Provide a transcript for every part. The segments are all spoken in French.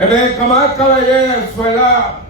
Eh bien, comment travailler soit là,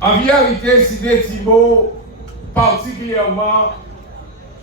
en vérité, si des Thibault, particulièrement,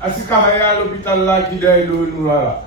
à ce travailler à l'hôpital là qui est nous là.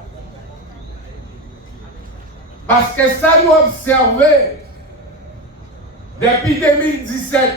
Parce que ça nous observé depuis 2017.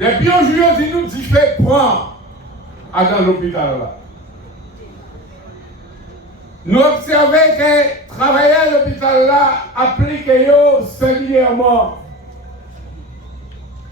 Depuis aujourd'hui, nous dit fait prendre dans l'hôpital là. Nous observons que travailler à l'hôpital là applique singulièrement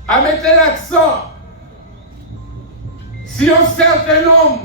à mettre l'accent sur un certain nombre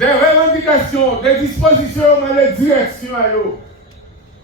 de revendications, de dispositions dans les directions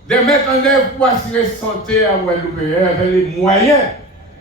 de mettre en œuvre pour assurer la santé à Guadeloupe avec les moyens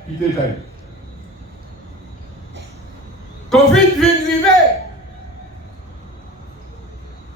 qui détaillent. Covid vient arriver.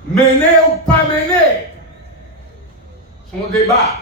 Mener ou pas mener, son débat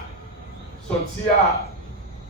sorti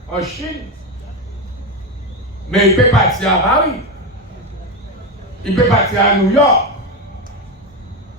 en Chine, mais il peut partir à Paris, il peut partir à New York.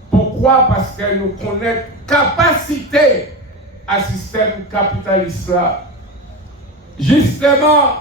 Pourquoi? Parce que nous connaissons capacité à système capitaliste là, justement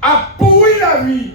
à pourrir la vie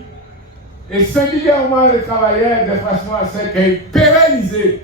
et singulièrement les travailleurs de façon à ce qu'ils pérennisent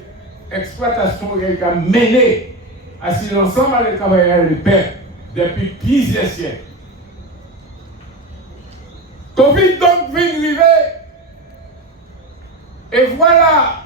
exploitation qui a mené à si l'ensemble des travailleurs de paix depuis plusieurs siècles. Covid donc vient arriver et voilà,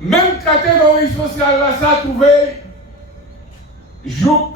même catégorie sociale là, ça a trouvé joue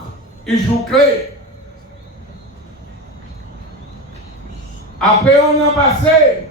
clé. Après on a passé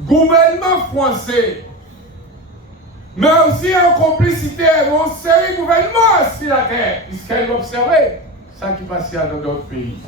gouvernement français, mais aussi en complicité avec une série de gouvernements sur la terre, puisqu'elle observait ça qui passait dans d'autres pays.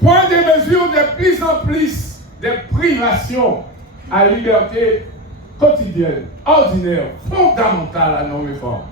Point des mesures de plus en plus de privation à la liberté quotidienne, ordinaire, fondamentale à nos réformes.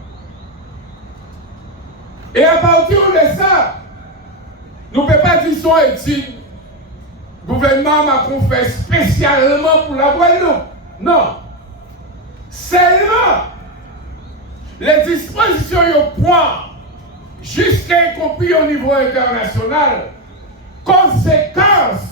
Et à partir de ça, nous ne pouvons pas dire son étude. Le gouvernement Macron fait spécialement pour la Guadeloupe. Non. Seulement, les dispositions au point, jusqu'à y compris au niveau international, conséquences,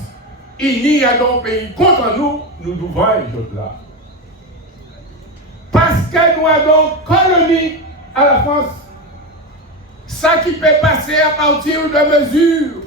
il y a dans le pays contre nous, nous devons être là. Parce que nous avons colonie à la France, ça qui peut passer à partir de mesures,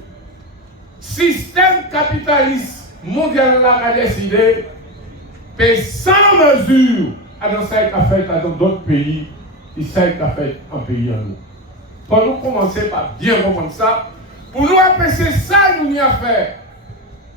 système capitaliste mondial là a décidé, mais sans mesure, dans ça qui a fait dans d'autres pays, et ça qui a fait en pays en nous. Pour nous commencer par bien comprendre ça, pour nous apprécier ça, nous n'y a fait.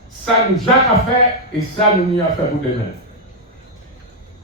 Ça nous Jacques a fait et ça nous n'y a fait pour demain.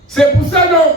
C'est pour ça donc,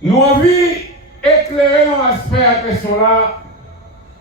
nous avons envie d'éclairer un aspect à la question là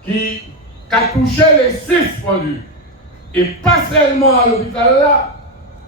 qui a touché les suspendus. Et pas seulement à l'hôpital là,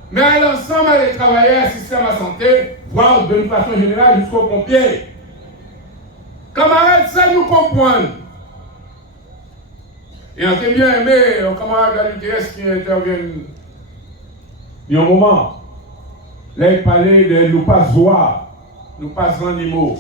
mais à l'ensemble des travailleurs du système de santé, voire de façon générale jusqu'aux pompiers. Camarades, ça nous comprendre. Et on a bien aimé un camarade de l'UTS qui intervient il y a un moment. Là, il parlait de nous pas voir, nous pas animaux.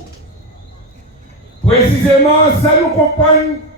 Précisément, ça nous comprend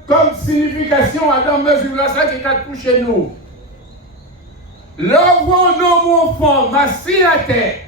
comme signification à dans mesure là, ça qui a touché nous. L'envoi nos enfants, masser la terre,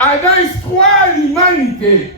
à dans l'histoire de l'humanité,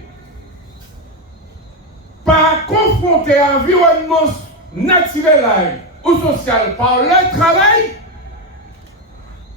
par confronter à l'environnement naturel ou social par le travail,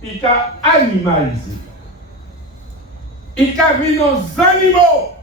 il t'a animalisé. Il t'a vu nos animaux.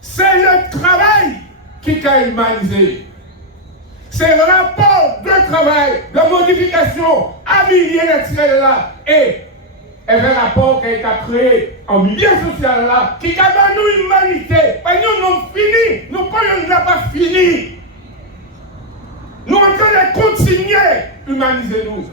C'est le travail qui t'a humanisé. C'est le rapport de travail, de modification à milieu naturel là et le rapport qui a été créé en milieu social là qui a donné nous humanité. Nous n'avons fini, nous n'avons pas fini. Nous sommes en train de continuer à humaniser nous.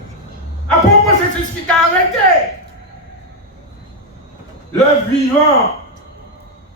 À propos, c'est ce qui t'a arrêté. Le vivant,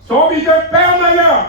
son milieu permanent,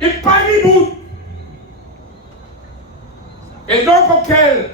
il n'est pas ni bout. Et donc, auquel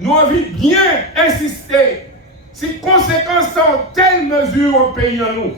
nous avons bien insisté, ces conséquences sont tellement quelle mesure au pays en nous.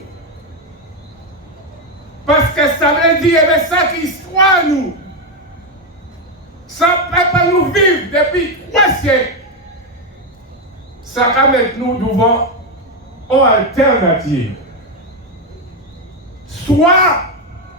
Parce que ça veut dire, mais ça qui soit nous. Ça ne peut pas nous vivre depuis 3 siècles. Ça va mettre nous devant une alternative. Soit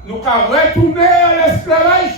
nous allons retourner à l'esclavage,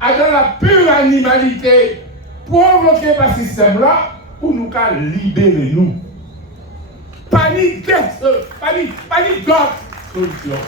à dans la pure animalité provoquée par ce système-là, ou nous allons libérer nous. Pas ni d'autres solutions.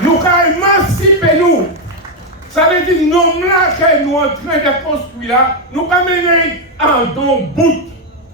Nous allons émanciper nous. Ça veut dire que nous, là, que nous sommes en train de construire là, nous allons mener un don bout,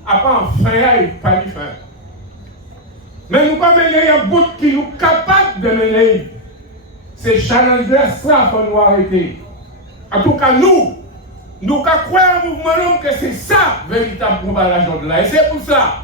à part en fin et pas de fin. Mais nous allons mener un bout qui nous est capable de mener. Ces challenges-là, ça, il faut nous arrêter. En tout cas, nous croyons au mouvement que c'est ça, véritable combat la journée là. Et c'est pour ça.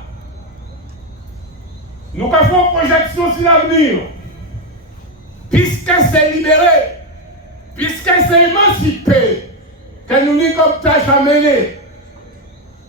Nous avons une projection sur l'avenir. Puisque c'est libéré, puisque c'est émancipé, que nous n'y comme tâche à mener,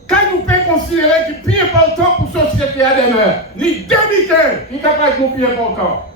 quand nous pouvons considérer que le plus important pour la société à demain, ni d'éviter, ni capable de plus important,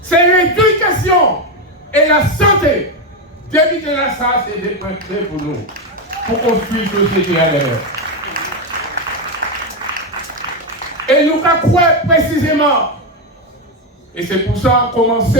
c'est l'éducation et la santé. D'éviter là, ça, c'est des points clés pour nous, pour construire la société à demain. Et nous croyons précisément, et c'est pour ça qu'on commence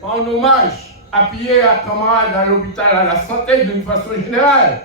par un hommage appuyé à camarades à l'hôpital, à la santé d'une façon générale.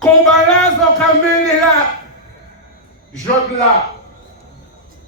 Combat là, donc amener là, jode là,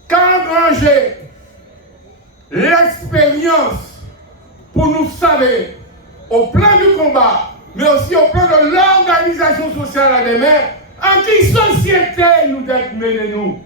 qu'engranger l'expérience pour nous savoir au plan du combat, mais aussi au plan de l'organisation sociale à demain, en quelle société nous devons mener nous.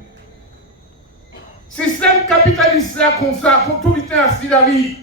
Système capitaliste là comme ça, pour tout le temps ainsi la vie.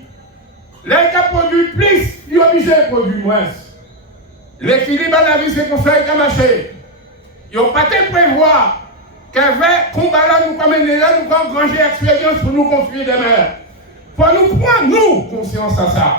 Les qui produisent plus, ils sont obligés de produire moins. L'équilibre de la vie, c'est comme ça qu'il a marché. Ils n'ont pas de prévoir qu'avec combat là, nous allons mener là, nous allons engranger l'expérience pour nous construire demain. Il faut nous prendre, nous, conscience à ça.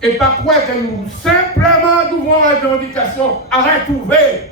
Et pas croire que nous simplement devons la revendication à retrouver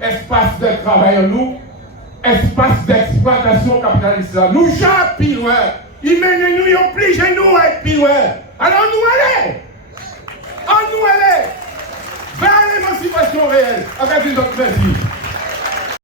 espace de travail en nous, espace d'exploitation capitaliste. Nous sommes plus loin. Ils mènent nous, ils obligent nous à être plus loin. Alors nous allons. On nous allons vers l'émancipation réelle. Avec les autres, merci.